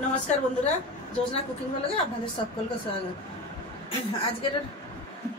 नमस्कार बंधुरा जोजना कुकिंग ब्लगे आपनादेर सकलके स्वागत।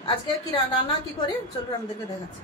आजके कि रान्ना कि करी चलुन आमादेरके देखाচ্ছি।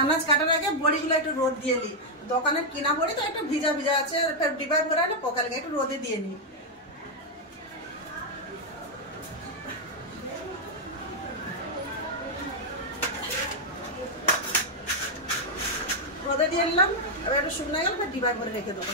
আনাজ কাটার আগে বড়িগুলো একটু রোদ দিয়ে নি। দোকানের কিনা বড়ি তো একটু ভিজা ভিজা আছে, ফের ডিবাই ভরা না পকা লাগে, একটু রোদে দিয়ে নি। রোদে দিয়ে নিলাম, এবার একটু শুকনো গেল ফের ডিবাই ভরে রেখে দেবো।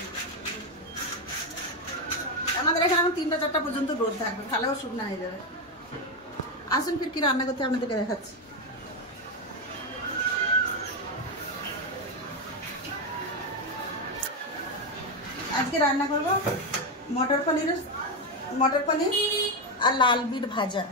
আমাদের এখানে 3টা-4টা পর্যন্ত রোদ থাকবে, তাহলেও শুকনো হয়ে যাবে। আসুন ফির কি রান্না করতে আপনাদেরকে দেখাচ্ছি। আজকে রান্না করব মটর পনির আর লাল বিট ভাজা।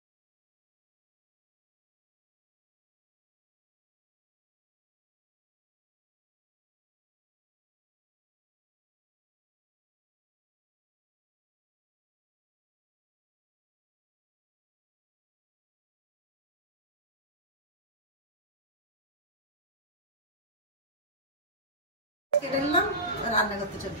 কেটে নিলাম, রান্না করতে চলি।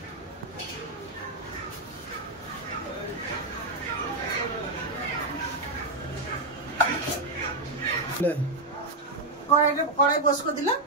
কড়াই বস করে দিলাম,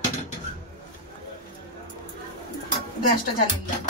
গ্যাসটা জ্বালিয়ে দিলাম,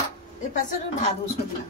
এই পাশে ভাত বস করে দিলাম।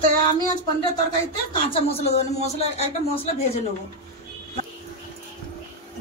তো আমি আজ পনিরের তরকারিতে কাঁচা মশলা দেবো, একটা মশলা ভেজে নেবো।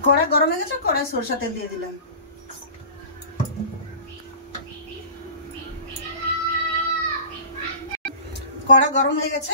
কড়াই গরম হয়ে গেছে, কড়াই সরষা তেল দিয়ে দিলাম। কড়া গরম হয়ে গেছে,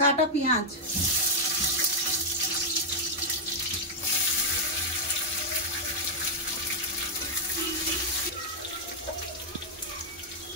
কাটা পেঁয়াজ,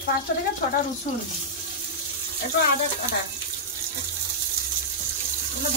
পাঁচটা থেকে 6টা রসুন, একটু আদা কাটা,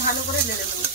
ভালো করে ঢেলে দেবো।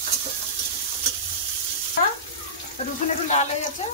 রসুন একটু লাল হয়ে গেছে,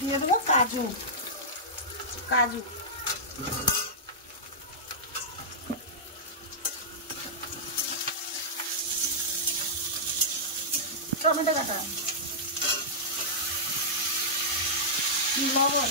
দিয়ে দেবো কাজু, টমেটো কাটা, লবণ,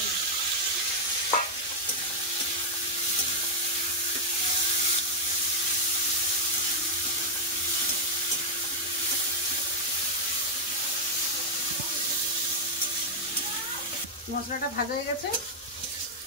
মশলাটা ভাজা হয়ে গেছে,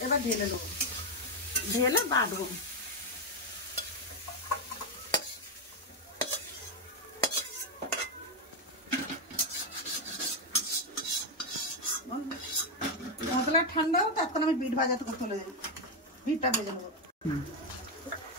এবার ঢেলে নেবো, ঢেলে বাটবো। মশলা ঠান্ডাও তখন আমি বিট ভাজাতে তুলে দিই, বিটটা ভেজে নেবো।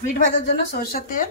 বিট ভাজার জন্য সরষের তেল,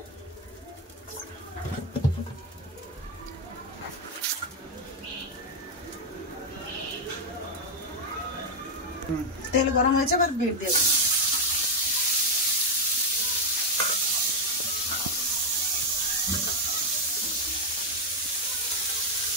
তেল গরম হয়েছে, এবার বিট দিয়ে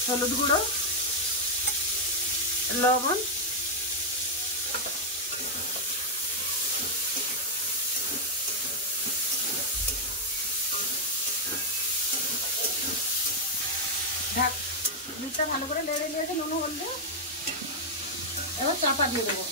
হলুদ গুঁড়ো, লবণ, বিটটা ভালো করে লেড়ে নিয়েছে নুন হলদে, এবার চাপা দিয়ে দেবো।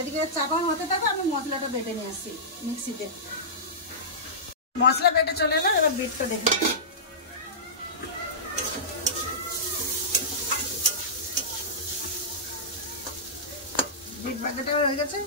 এদিকে চাপা হতে থাকবে, আমি মশলাটা বেটে নিয়ে আসছি মিক্সিতে। মশলা বেটে চলে এলাম, এবার বিটটা দেখে বিট ভাজাটা হয়ে গেছে।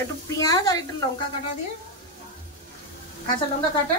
একটু পেঁয়াজ আর একটু লঙ্কা কাটা দিয়ে, কাঁচা লঙ্কা কাটা,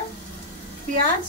পেঁয়াজ,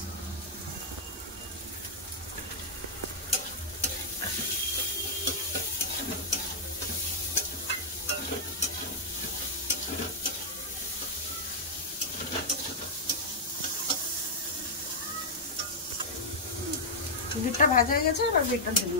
বিটটা ভাজা হয়ে গেছে, এবার বিটটা ঢেলে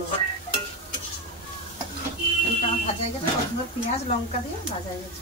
ভাজা হয়ে গেছে, প্রথমে পেঁয়াজ লঙ্কা দিয়ে ভাজা হয়ে গেছে।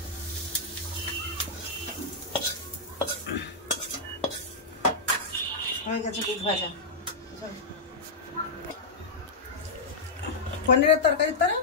হয়ে গেছে বিট ভাজা। পনিরের তরকারির তরে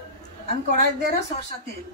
আমি কড়াই দিয়ে না সরষের তেল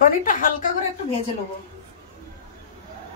পনিরটা হালকা করে একটু ভেজে নেবো।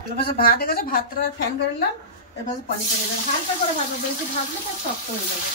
এবার ভাত হয়ে গেছে, ভাতটা ফ্যান করে নিলাম। এবার পনিরটা ভেজে দেবো, হালকা করে ভাজবো, বেশি ভাজলে তার শক্ত হয়ে যাবে।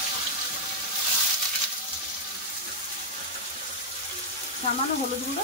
সামান্য হলুদ গুঁড়ো,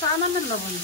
সামান্য লবণ।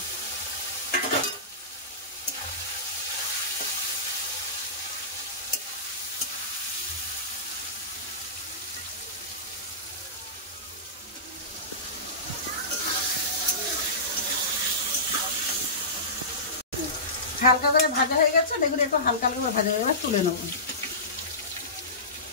হালকা করে ভাজা হয়ে গেছে, দেখুন একটু হালকা হালকা করে ভাজা হয়ে এবার তুলে নেবো।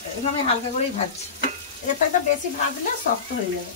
এরকম আমি হালকা করেই ভাজছি, এর থেকে বেশি ভাজলে শক্ত হয়ে যাবে।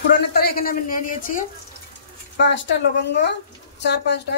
ফোড়নের তরে এখানে আমি নিয়ে নিয়েছি 5টা লবঙ্গ, 4-5টা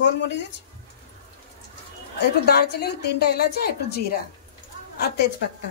গোলমরিচ, একটু দারচিনি, 3টা এলাচি, একটু জিরা আর তেজপাতা।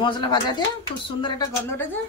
মশলা ভাজা দিয়ে খুব সুন্দর একটা গন্ধ উঠেছে।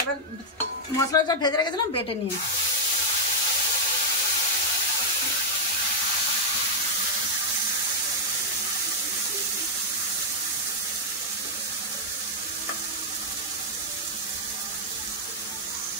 এবার মশলাটা ভেজে রেখেছিলাম বেটে নিয়ে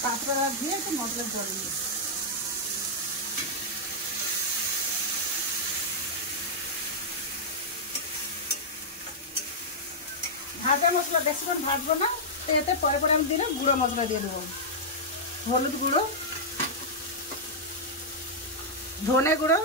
পাঁচটা দিয়ে একটু মশলা জল দিয়ে ভাজা মশলা বেশিক্ষণ ভাজবো না, এতে পরে পরে আমি দিলে গুঁড়ো মশলা দিয়ে দেবো। হলুদ গুঁড়ো, ধনে গুঁড়ো,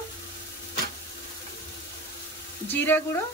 জিরে গুঁড়ো,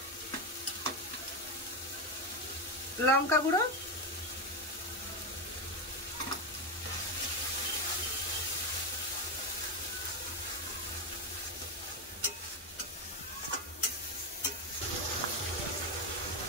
লঙ্কা গুঁড়ো,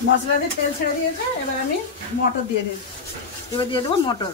মশলা দিয়ে তেল ছেড়ে দিয়েছে। এবার আমি মটর দিয়ে দিই, এবার দিয়ে দেবো মটর।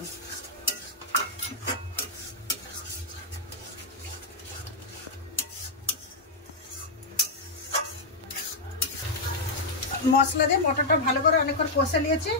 মশলা দিয়ে মটরটা ভালো করে অনেকক্ষণ কষে নিয়েছি।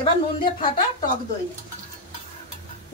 এবার নুন দিয়ে ফাটা টক দই,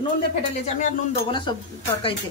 নুন দিয়ে ফেটে নিয়েছি। আমি আর নুন দেবো না সব তরকারিতে।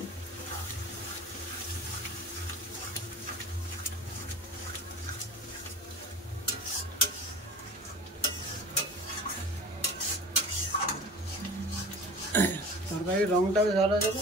তরকারির রংটা বেশ ভালো হয়েছে।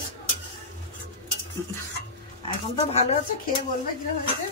এখন তো ভালো আছে, খেয়ে বলবে কিরকম হয়েছে।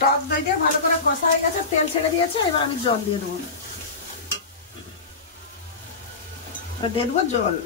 টক দই দিয়ে ভালো করে কষা হয়ে গেছে, তেল ছেড়ে দিয়েছে। এবার আমি জল দিয়ে দেবো, দিয়ে দেবো জল।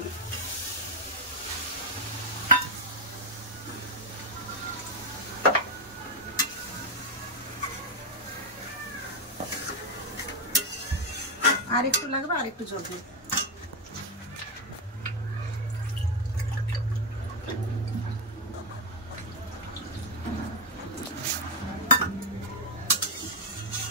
আর একটু লাগবে, আর একটু জল দিয়ে।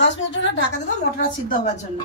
দশ মিনিট জন্য ঢাকা দেবো মটরটা সিদ্ধ হওয়ার জন্য।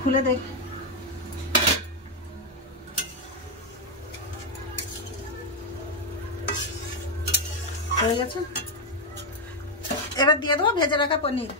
খুলে দেখ, হয়ে গেছে। এবার দিয়ে দেবো ভেজে রাখা পনির।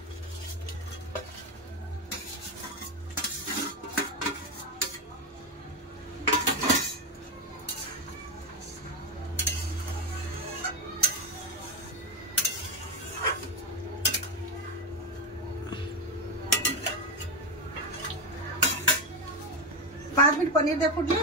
5 मिनट पनीर दे फुटले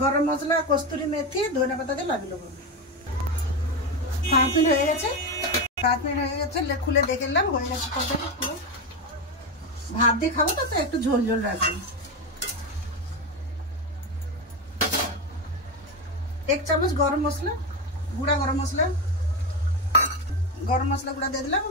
गरम मसला कस्तूरी मेथी धनिया पाता দিয়ে লাগিয়ে দেব। 5 मिनट হয়ে গেছে, 5 मिनट হয়ে গেছে, খুলে দেখলাম হয়ে গেছে। পুরো ভাত দিয়ে খাবো তো একটু ঝোল ঝোল রাখবেন। 1 চামচ গরম মশলা গুঁড়া, গরম মশলা গুঁড়া দিয়ে দিলাম,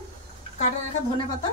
কাটা রাখা ধনিয়া পাতা,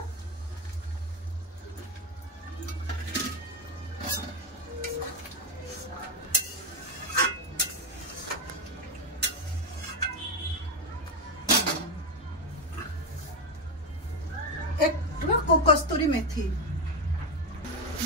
कस्तूरी मेथी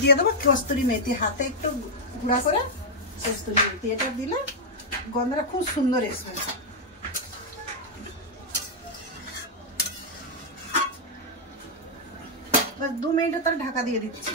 दिए देव। कस्तूरी मेथी हाथे एक गुड़ा करे कस्तूरी मेथी एटा दिले गंधटा खूब सुंदर আসবে। बस 2 मिनट तक ढाका দিয়ে দিচ্ছি।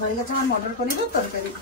হয়ে গেছে আমার মটর পনিরের তরকারি।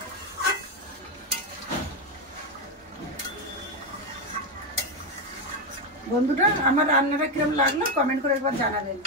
বন্ধুরা আমার রান্নাটা কিরকম লাগলো কমেন্ট করে একবার জানাবেন।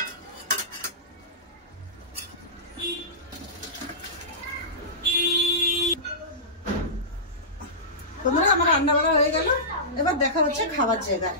বন্ধুরা আমার রান্না বাড়া হয়ে গেল, এবার দেখা হচ্ছে খাবার জায়গায়।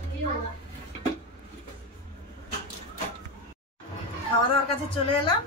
খাওয়া দাওয়ার কাছে চলে এলাম,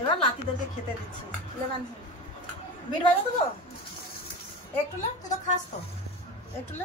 এবার লাকিদেরকে খেতে দিচ্ছি। বিট বাজা দেবো একটু লে, তুই তো খাস তো, একটু লে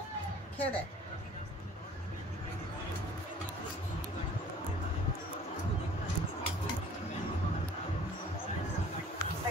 খেয়ে দেয়।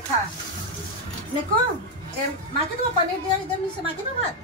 खा देखो माँ के तो पनीर दिया इधर में से माँ के ना भात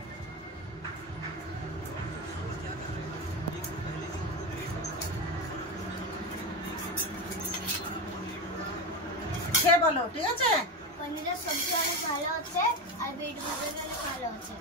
खे बोलो ठीक है पनीर सब्जी वाले ভালো আছে আর বিট ভাজা वाले ভালো আছে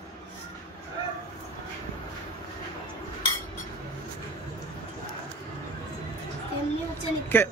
কেমনি হচ্ছে নাকি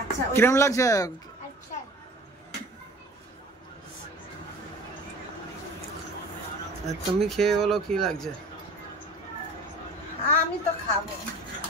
अच्छा কিরম লাগছে? আচ্ছা তুমি খেয়ে বলো কি লাগছে। আমি তো খাবো,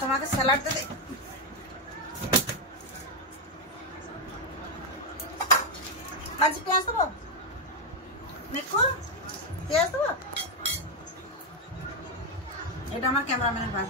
তোমাকে স্যালাড দে। মাঝে পেঁয়াজ দেবো, দেখো পেঁয়াজ দেবো। এটা আমার ক্যামেরাম্যানের ভাগ।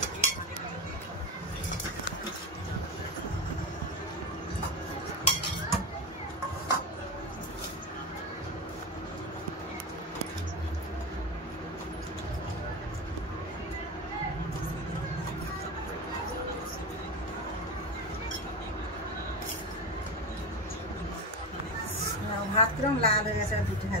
ভাত কিরম লাল হয়ে গেছে পিঠে খাই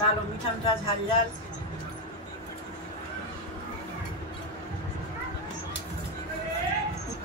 ভালো মিঠা মিঠা ঝাল ঝাল।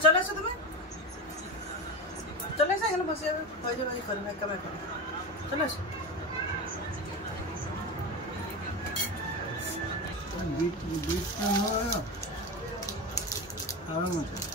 চলে এসো, তুমি চলে এসো, এখানে বসে যাবে, হয়ে যাবে করে মেকআপ করে চলে এসো।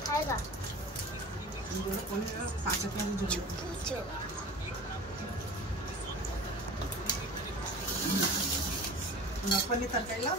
खाएगा पनीर तरकारी लो।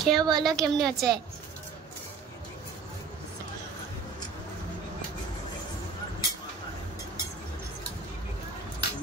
খেয়ে বলো কেমনি হচ্ছে।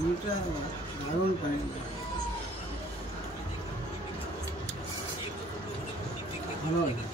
এটা দারুণ পানি ভালো লাগে।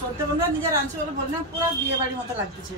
সত্যি বন্ধুরা নিজের রাঁধছে বলে বলে না, পুরো বিয়ে বাড়ির মতো লাগতেছে।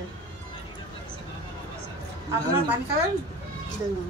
আপনার পানি খাবেন দেখুন,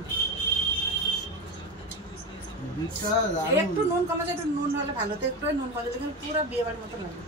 একটু নুন কমে যায়, একটু নুন হলে ভালো তো, একটু নুন কমে যায়, পুরো বিয়ে বাড়ির মতো লাগে।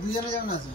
দুজনে যেমন আছে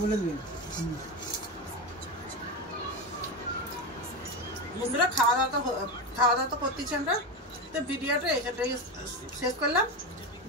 বলে দিন। বন্ধুরা খাওয়া দাওয়া তো করতেছি আমরা, তো ভিডিওটা এখানটাই শেষ করলাম।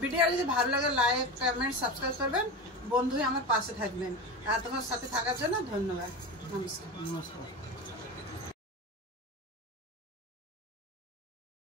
ভিডিও যদি ভালো লাগে লাইক কমেন্ট সাবস্ক্রাইব করবেন, বন্ধু আমার পাশে থাকবেন। আর তোমার সাথে থাকার জন্য ধন্যবাদ। নমস্কার।